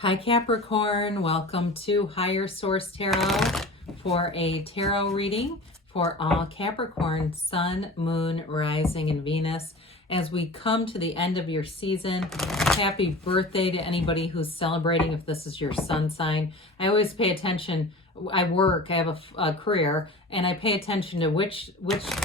Hi Capricorn, welcome to Higher Source Tarot for a tarot reading for all Capricorn, Sun, Moon, Rising, and Venus. As we come to the end of your season, happy birthday to anybody who's celebrating if this is your sun sign. I always pay attention. I have a career, and I pay attention to which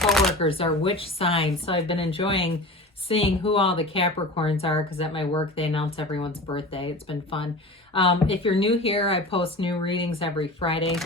coworkers are which sign. So I've been enjoying seeing who all the Capricorns are because at my work they announce everyone's birthday. It's been fun. If you're new here, I post new readings every Friday,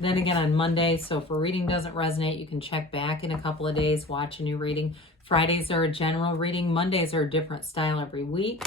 then again on Monday. So if a reading doesn't resonate, you can check back in a couple of days, watch a new reading. Fridays are a general reading. Mondays are a different style every week.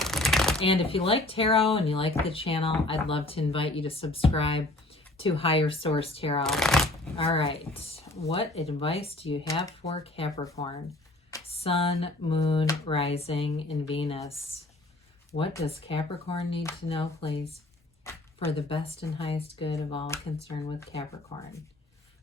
And if you like tarot and you like the channel, I'd love to invite you to subscribe to Higher Source Tarot. All right, what advice do you have for Capricorn? Sun, Moon, Rising, and Venus. What does Capricorn need to know, please, for the best and highest good of all concerned with Capricorn?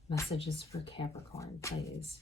Messages for Capricorn, please.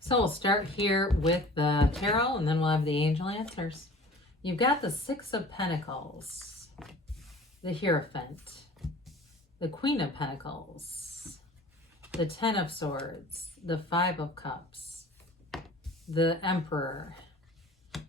So we'll start here with the tarot, and then we'll have the angel answers. You've got the Six of Pentacles, the Hierophant, the Queen of Pentacles, the Ten of Swords, the Five of Cups, the Emperor,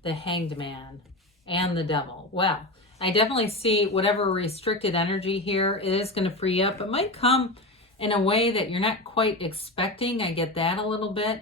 the Hanged Man, and the Devil. Well, I definitely see whatever restricted energy here, it is going to free up. It might come in a way that you're not quite expecting. I get that a little bit.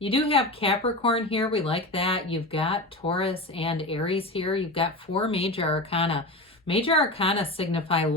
You do have Capricorn here. We like that. You've got Taurus and Aries here. You've got 4 major arcana. Major arcana signify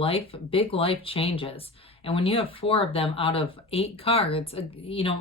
big life changes. And when you have 4 of them out of 8 cards, it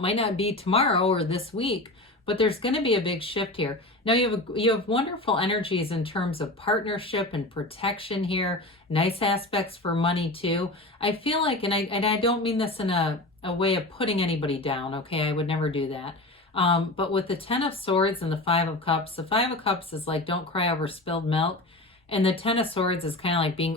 might not be tomorrow or this week, but there's going to be a big shift here. Now you have wonderful energies in terms of partnership and protection here. Nice aspects for money too. I feel like, and I don't mean this in a way of putting anybody down, okay? I would never do that. But with the 10 of Swords and the 5 of Cups, the 5 of Cups is like don't cry over spilled milk. And the 10 of Swords is kind of like being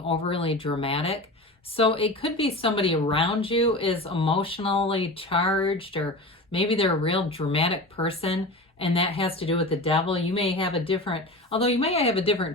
overly dramatic. So it could be somebody around you is emotionally charged, or maybe they're a real dramatic person, and that has to do with the Devil. You may have a different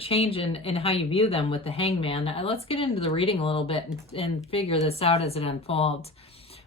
change in how you view them with the Hangman. Now, let's get into the reading a little bit and figure this out as it unfolds.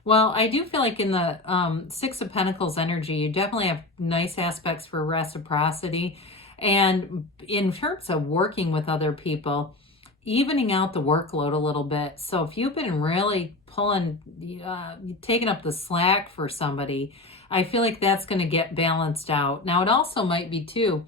Well, I do feel like in the Six of Pentacles energy, you definitely have nice aspects for reciprocity. And in terms of working with other people, evening out the workload a little bit. So if you've been really taking up the slack for somebody, I feel like that's going to get balanced out. Now, it also might be too,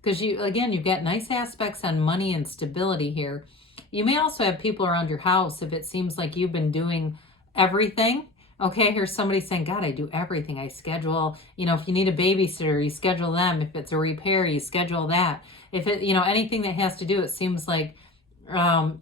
because you've got nice aspects on money and stability here. You may also have people around your house if it seems like you've been doing everything. Okay, here's somebody saying, God, I do everything. I schedule, if you need a babysitter, you schedule them. If it's a repair, you schedule that. If it, anything that has to do, it seems like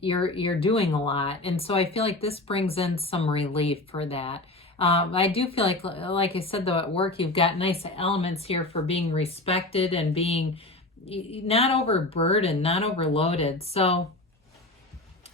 you're doing a lot. And so I feel like this brings in some relief for that. I do feel like I said, though, at work, you've got nice elements here for being respected and being not overburdened, not overloaded. So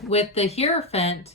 with the Hierophant,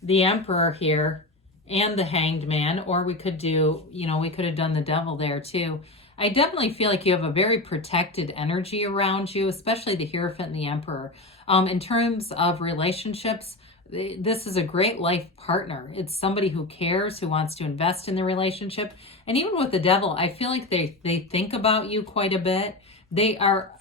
the Emperor here, and the Hanged Man, or we could have done the Devil there too. I definitely feel like you have a very protected energy around you, especially the Hierophant and the Emperor. In terms of relationships, this is a great life partner. It's somebody who cares, who wants to invest in the relationship. And even with the Devil, I feel like they think about you quite a bit. They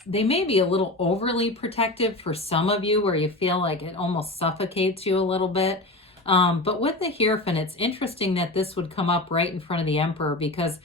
may be a little overly protective for some of you, where you feel like it almost suffocates you a little bit. But with the Hierophant, it's interesting that this would come up right in front of the Emperor, because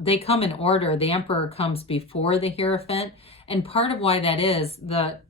they come in order. The Emperor comes before the Hierophant. And part of why that is, the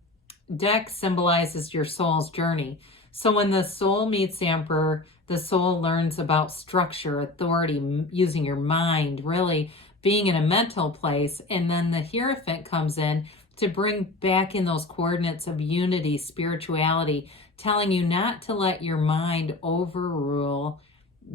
deck symbolizes your soul's journey. So when the soul meets the Emperor, the soul learns about structure, authority, using your mind, really being in a mental place. And then the Hierophant comes in to bring back in those coordinates of unity, spirituality, telling you not to let your mind overrule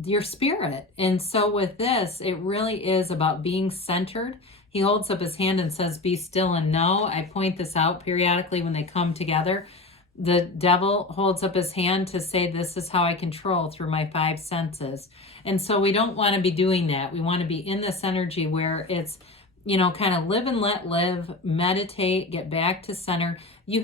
your spirit. And so with this, it really is about being centered. He holds up his hand and says, be still and know. I point this out periodically when they come together. The Devil holds up his hand to say, this is how I control through my 5 senses. And so we don't want to be doing that. We want to be in this energy where it's you know, kind of live and let live, meditate, get back to center. You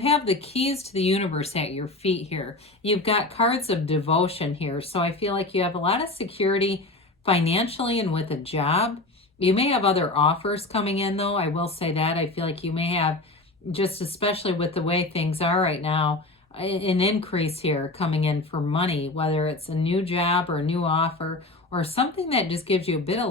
have the keys to the universe at your feet here. You've got cards of devotion here. So I feel like you have a lot of security financially and with a job. You may have other offers coming in, though. I will say that. I feel like you may have, just especially with the way things are right now, an increase here coming in for money, whether it's a new job or a new offer or something that just gives you a bit of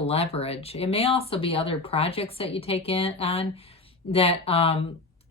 leverage. It may also be other projects that you take in on that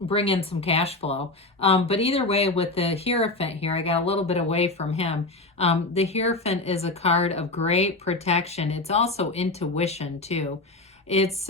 bring in some cash flow. But either way, with the Hierophant here, I got a little bit away from him. The Hierophant is a card of great protection. It's also intuition too. It's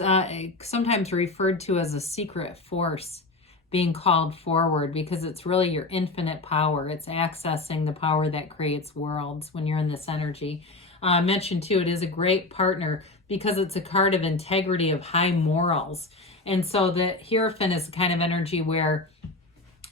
sometimes referred to as a secret force being called forward, because it's really your infinite power. It's accessing the power that creates worlds when you're in this energy. I mentioned too, it is a great partner because it's a card of integrity, of high morals. And so the Hierophant is the kind of energy where,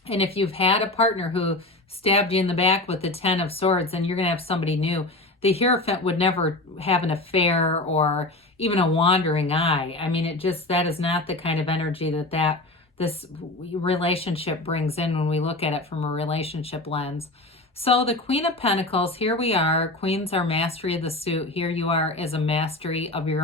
and if you've had a partner who stabbed you in the back with the 10 of Swords, then you're going to have somebody new. The Hierophant would never have an affair or even a wandering eye. I mean, that is not the kind of energy that this relationship brings in when we look at it from a relationship lens. So the Queen of Pentacles, here we are. Queens are mastery of the suit. Here you are as a master of your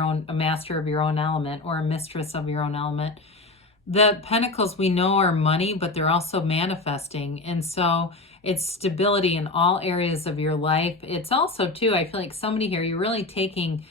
own element, or a mistress of your own element. The Pentacles we know are money, but they're also manifesting. And so it's stability in all areas of your life. It's also too, I feel like somebody here, you're really taking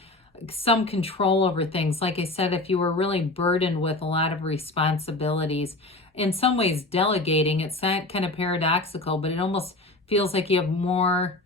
some control over things. Like I said, if you were really burdened with a lot of responsibilities, in some ways delegating, it's not kind of paradoxical, but it almost feels like you have more,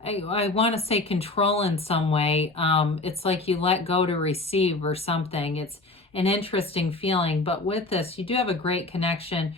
I want to say control in some way. It's like you let go to receive or something. It's an interesting feeling. But with this, you do have a great connection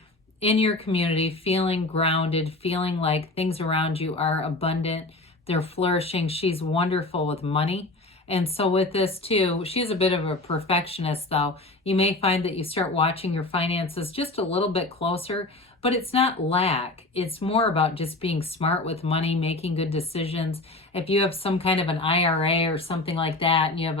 in your community, feeling grounded, feeling like things around you are abundant, they're flourishing. She's wonderful with money. And so with this too, she's a bit of a perfectionist though. You may find that you start watching your finances just a little bit closer, but it's not lack. It's more about just being smart with money, making good decisions. If you have some kind of an IRA or something like that, and you have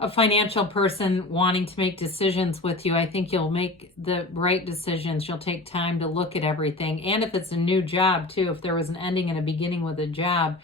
a financial person wanting to make decisions with you, I think you'll make the right decisions. You'll take time to look at everything. And if it's a new job too, if there was an ending and a beginning with a job,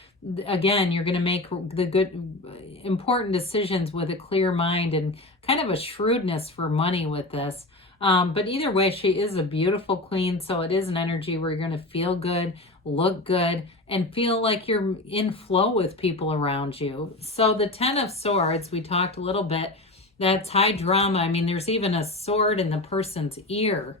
again, you're going to make the good, important decisions with a clear mind and kind of a shrewdness for money with this. But either way, she is a beautiful queen. So it is an energy where you're going to feel good, look good, and feel like you're in flow with people around you. So the 10 of Swords, we talked a little bit, that's high drama. I mean, there's even a sword in the person's ear.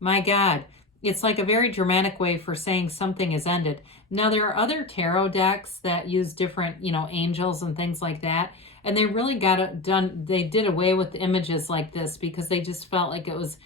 My God. It's like a very dramatic way for saying something is ended. Now, there are other tarot decks that use different, angels and things like that. And they really got it done. They did away with images like this because they just felt like it was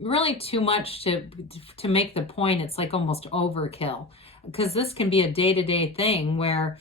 really too much to make the point. It's like almost overkill. Because this can be a day-to-day thing where,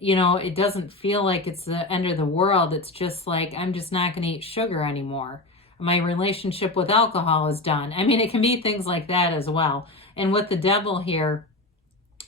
it doesn't feel like it's the end of the world. It's just like, I'm just not going to eat sugar anymore. My relationship with alcohol is done. I mean, it can be things like that as well. And with the Devil here,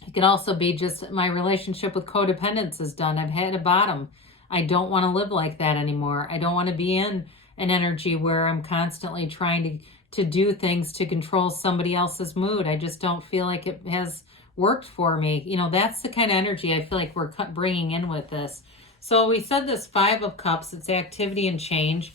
it could also be just my relationship with codependence is done. I've hit a bottom. I don't want to live like that anymore. I don't want to be in an energy where I'm constantly trying to do things to control somebody else's mood. I just don't feel like it has worked for me. That's the kind of energy I feel like we're bringing in with this. So we said this 5 of Cups, it's activity and change.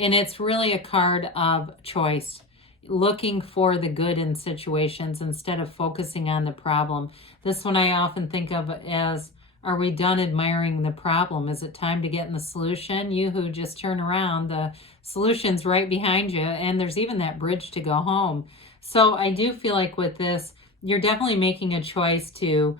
And it's really a card of choice, looking for the good in situations instead of focusing on the problem. This one I often think of as, are we done admiring the problem? Is it time to get in the solution? You who just turn around, the solution's right behind you, and there's even that bridge to go home. So I do feel like with this, you're definitely making a choice to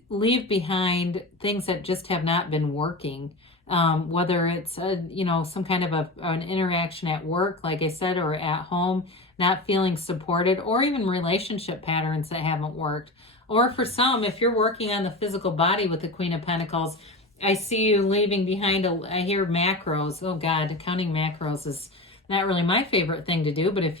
leave behind things that just have not been working. Whether it's, some kind of an interaction at work, like I said, or at home, not feeling supported, or even relationship patterns that haven't worked. Or for some, if you're working on the physical body with the Queen of Pentacles, I see you leaving behind, I hear macros. Oh God, counting macros is not really my favorite thing to do, but if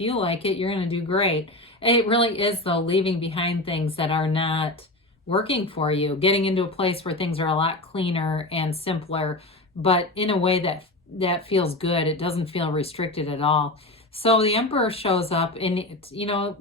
you like it, you're going to do great. It really is, though, leaving behind things that are not working for you, getting into a place where things are a lot cleaner and simpler, but in a way that that feels good. It doesn't feel restricted at all. So the Emperor shows up, and it's, you know,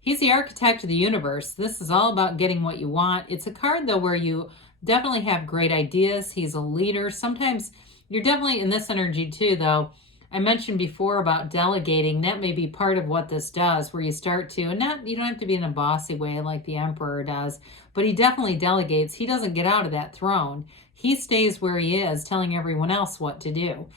he's the architect of the universe. This is all about getting what you want. It's a card, though, where you definitely have great ideas. He's a leader. Sometimes you're definitely in this energy too, though. I mentioned before about delegating. That may be part of what this does, where you start to, and not, you don't have to be in a bossy way like the Emperor does, but he definitely delegates. He doesn't get out of that throne. He stays where he is, telling everyone else what to do.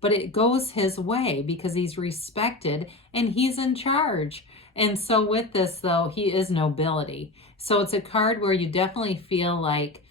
But it goes his way because he's respected and he's in charge. And so with this, though, he is nobility. So it's a card where you definitely feel like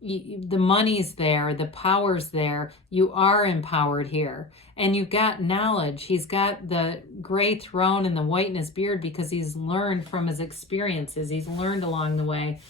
the money's there, the power's there, you are empowered here, and you've got knowledge. He's got the gray throne and the white in his beard because he's learned from his experiences. He's learned along the way.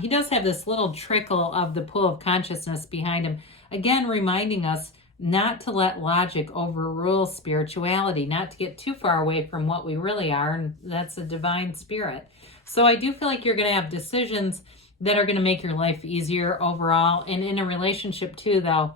He does have this little trickle of the pool of consciousness behind him, again reminding us not to let logic overrule spirituality, not to get too far away from what we really are, and that's a divine spirit. So I do feel like you're going to have decisions that are going to make your life easier overall. And in a relationship too, though,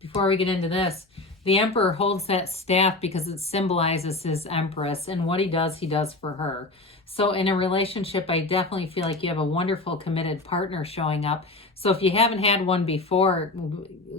before we get into this, the Emperor holds that staff because it symbolizes his Empress, and what he does for her. So in a relationship, I definitely feel like you have a wonderful committed partner showing up. So if you haven't had one before,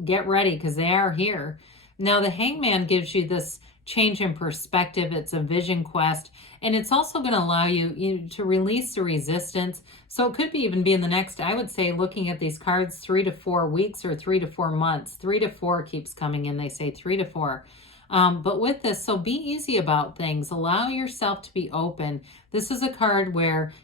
get ready because they are here. Now the Hangman gives you this change in perspective. It's a vision quest, and it's also going to allow you to release the resistance. So it could be even be in the next, I would say, looking at these cards, 3 to 4 weeks or 3 to 4 months. 3 to 4 keeps coming in. They say 3 to 4. But with this, so be easy about things. Allow yourself to be open. This is a card where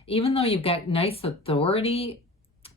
even though you've got nice authority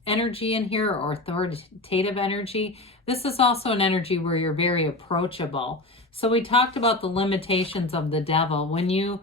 energy in here or authoritative energy, this is also an energy where you're very approachable. So we talked about the limitations of the devil. When you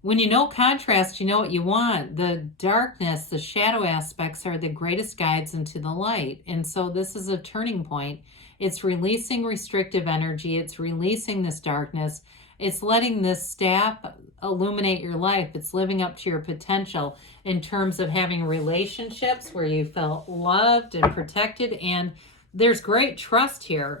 know contrast, you know what you want. The darkness, the shadow aspects are the greatest guides into the light. And so this is a turning point. It's releasing restrictive energy. It's releasing this darkness. It's letting this staff illuminate your life. It's living up to your potential in terms of having relationships where you felt loved and protected. And there's great trust here.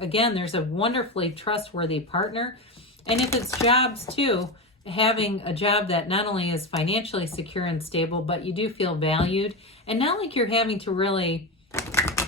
Again, there's a wonderfully trustworthy partner. And if it's jobs too, having a job that not only is financially secure and stable, but you do feel valued, and not like you're having to really,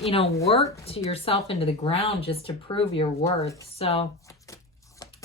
work to yourself into the ground just to prove your worth. So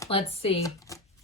let's see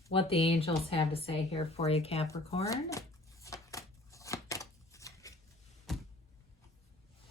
what the angels have to say here for you, Capricorn.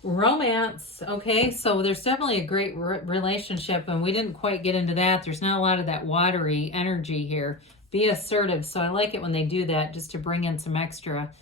Romance. Okay, so there's definitely a great relationship, and we didn't quite get into that. There's not a lot of that watery energy here. Be assertive. So I like it when they do that, just to bring in some extra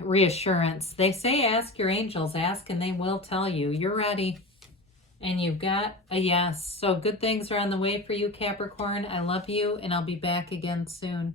reassurance. They say ask your angels, ask and they will tell you. You're ready. And you've got a yes. So good things are on the way for you, Capricorn. I love you, and I'll be back again soon.